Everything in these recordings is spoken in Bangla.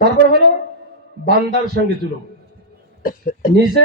তারপর হলো বান্দার সঙ্গে জুলুম, নিজে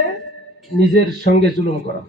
নিজের সঙ্গে জুলুম করা।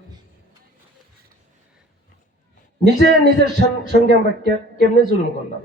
নিজে নিজের সঙ্গে আমরা কেমনে জুলুম করলাম?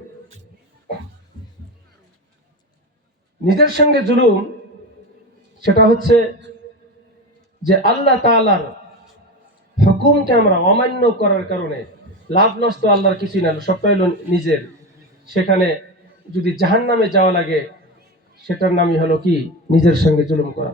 নিজের সঙ্গে জুলুম সেটা হচ্ছে যে আল্লাহ তাআলার হুকুমকে আমরা অমান্য করার কারণে লাভ নষ্ট আল্লাহর কিছুই না, সবটাই হলো নিজের। সেখানে যদি জাহান্নামে যাওয়া লাগে সেটার নামই হলো কি? নিজের সঙ্গে জুলুম করা।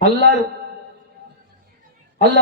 আল্লাহ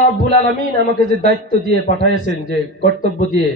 রাব্বুল আলামিন আমাকে যে দায়িত্ব দিয়ে পাঠিয়েছেন, যে কর্তব্য দিয়ে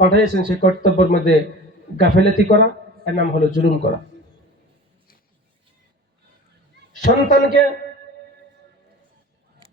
পাঠিয়েছেন, সেই কর্তব্যের মধ্যে গাফেলাতি করা এর নাম হলো জুলুম করা। সন্তানকে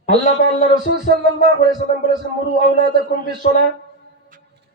আল্লাহ রাসূল সাল্লাল্লাহু আলাইহি ওয়াসাল্লাম বলেছেন, মুরু আওলাদাকুম বিসসালাহ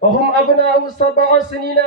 ওয়া হুম আবনাউ সাবআ সিনিনা।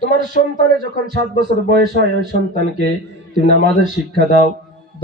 তোমার সন্তানের যখন 7 বছর বয়স হয়, ওই সন্তানকে তুমি নামাজের শিক্ষা দাও।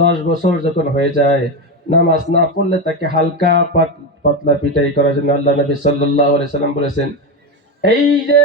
10 বছর যখন হয়ে যায়, নামাজ না পড়লে তাকে হালকা পাতলা পিটাই করার জন্য আল্লাহ নবী সাল্লাল্লাহু আলাইহি ওয়াসাল্লাম বলেছেন। এই যে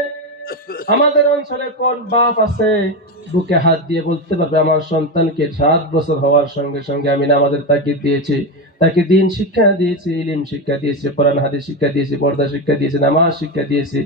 আমাদের অঞ্চলে কোন বাপ আছে বুকে হাত দিয়ে বলতে পারবে আমার সন্তানকে 7 বছর হওয়ার সঙ্গে সঙ্গে আমি নামাজের তাকিদ দিয়েছি, তাকে দিন শিক্ষা দিয়েছি, ইলম শিক্ষা দিয়েছি, কোরআন হাদিস শিক্ষা দিয়েছি, পর্দা শিক্ষা দিয়েছি, নামাজ শিক্ষা দিয়েছি?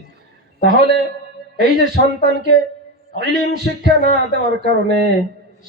তাহলে এই যে সন্তানকে ইলম শিক্ষা না দেওয়ার কারণে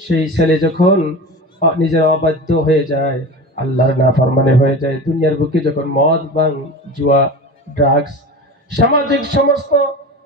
সেই ছেলে যখন নিজের অবাধ্য হয়ে যায়, আল্লাহর নাফরমানে হয়ে যায়, দুনিয়ার বুকে যখন মদ বাং জুয়া ড্রাগস সামাজিক সমস্ত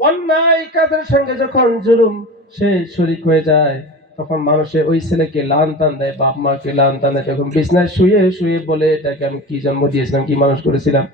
অন্যায় কাজের সঙ্গে যখন জুলুম সে শরীক হয়ে যায়, তখন মানুষে ওই ছেলেকে লান টান দেয়, বাপ মাকে লান টান দেয়, যখন বিছনায় শুয়ে শুয়ে বলে এটাকে আমি কি জন্ম দিয়েছিলাম, কি মানুষ করেছিলাম।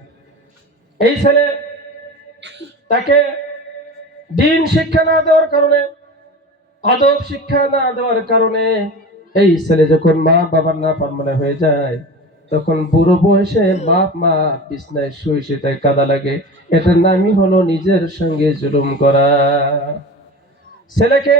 এই ছেলে তাকে দিন শিক্ষা না দেওয়ার কারণে, আদব শিক্ষা না দেওয়ার কারণে এই ছেলে যখন মা বাবার নাফরমানে হয়ে যায়, তখন বুড়ো বয়সে বাপ মা বিছনায় শুয়ে শুয়ে তাই কাঁদা লাগে। এটার নামই হলো নিজের সঙ্গে জুলুম করা। ছেলেকে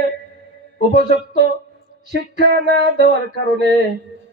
উপযুক্ত শিক্ষা না দেওয়ার কারণে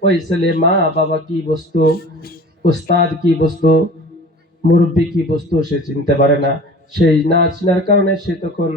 ওই ছেলে মা বাবা কি বস্তু, উস্তাদ কি বস্তু, মুরব্বী কি বস্তু সে চিনতে পারে না। সেই না চিনার কারণে সে তখন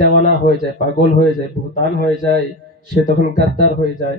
দেওয়ানা হয়ে যায়, পাগল হয়ে যায়, ভুতান হয়ে যায়, সে তখন গাদ্দার হয়ে যায়।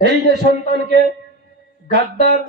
এই যে সন্তানকে গাদ্দার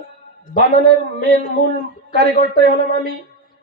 বানানোর মূল কারিগরটাই হলাম আমি।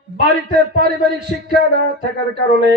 বাড়িতে পারিবারিক শিক্ষা না থাকার কারণে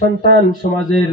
সন্তান সমাজের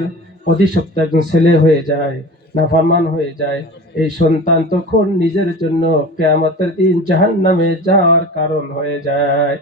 অধিশপ্ত একজন ছেলে হয়ে যায়, নাফরমান হয়ে যায়। এই সন্তান তখন নিজের জন্য কিয়ামতের দিন জাহান্নামে যাওয়ার কারণ হয়ে যায়।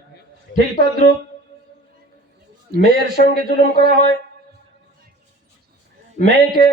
ঠিক তদ্রূপ মেয়ের সঙ্গে জুলুম করা হয়। মেয়েকে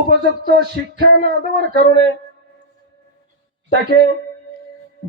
উপযুক্ত শিক্ষা না দেওয়ার কারণে তাকে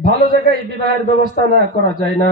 ভালো জায়গায় বিবাহের ব্যবস্থা না করা যায় না,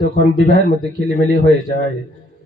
তখন বিবাহের মধ্যে খেলিমেলি হয়ে যায়।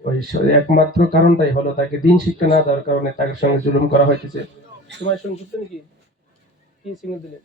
ওই একমাত্র কারণটাই হলো তাকে দিন শিক্ষা না দেওয়ার কারণে তার সঙ্গে জুলুম করা হইতেছে। সময় সংক্ষিপ্ত নাকি? কি সিগন্যাল দিলেন?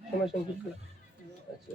সময় সংক্ষিপ্ত। আচ্ছা,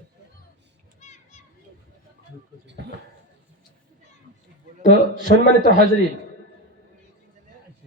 তো সম্মানিত হাজরিন,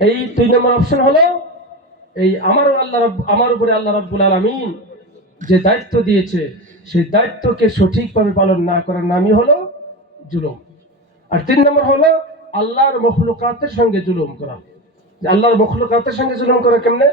এই 2 নম্বর অপশন হলো এই আমার উপরে আল্লাহ রাব্বুল আলামিন যে দায়িত্ব দিয়েছে, সেই দায়িত্বকে সঠিকভাবে পালন না করার নামই হলো জুলুম। আর 3 নম্বর হলো আল্লাহর মখলুকাতের সঙ্গে জুলুম করা। আল্লাহর মখলুকাতের সঙ্গে জুলুম করা কেমনে?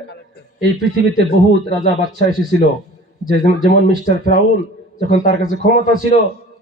এই পৃথিবীতে বহুত রাজা বাদশা এসেছিল, যেমন মিস্টার ফিরাউন যখন তার কাছে ক্ষমতা ছিল,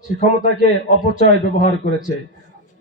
সেই ক্ষমতাকে অপচয় ব্যবহার করেছে,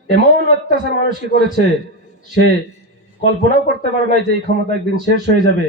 এমন অত্যাচার মানুষকে করেছে, সে কল্পনাও করতে পারে নাই যে এই ক্ষমতা একদিন শেষ হয়ে যাবে।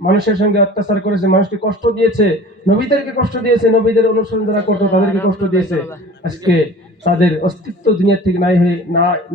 মানুষের সঙ্গে অত্যাচার করেছে, মানুষকে কষ্ট দিয়েছে, নবীদেরকে কষ্ট দিয়েছে, নবীদের অনুসরণ যারা করতো তাদেরকে কষ্ট দিয়েছে। আজকে তাদের অস্তিত্ব দুনিয়া থেকে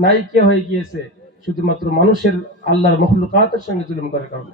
নাইকিয়া হয়ে গিয়েছে, শুধুমাত্র মানুষের আল্লাহর মখলুকাতের সঙ্গে জুলুম করার কারণে।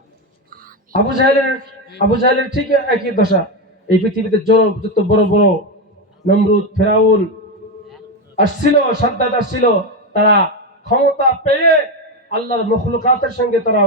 আবু জাহেলের ঠিক একই দশা। এই পৃথিবীতে যত বড় বড় নমরুদ, ফেরাউন আসছিল, সাদ্দাত আসছিল, তারা ক্ষমতা পেয়ে আল্লাহর মখলুকাতের সঙ্গে তারা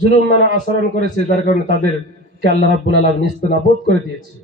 জুলুম মানা আচরণ করেছে, যার কারণে তাদেরকে আল্লাহ রাব্বুল আলামিন নিস্তেনাবুদ করে দিয়েছে।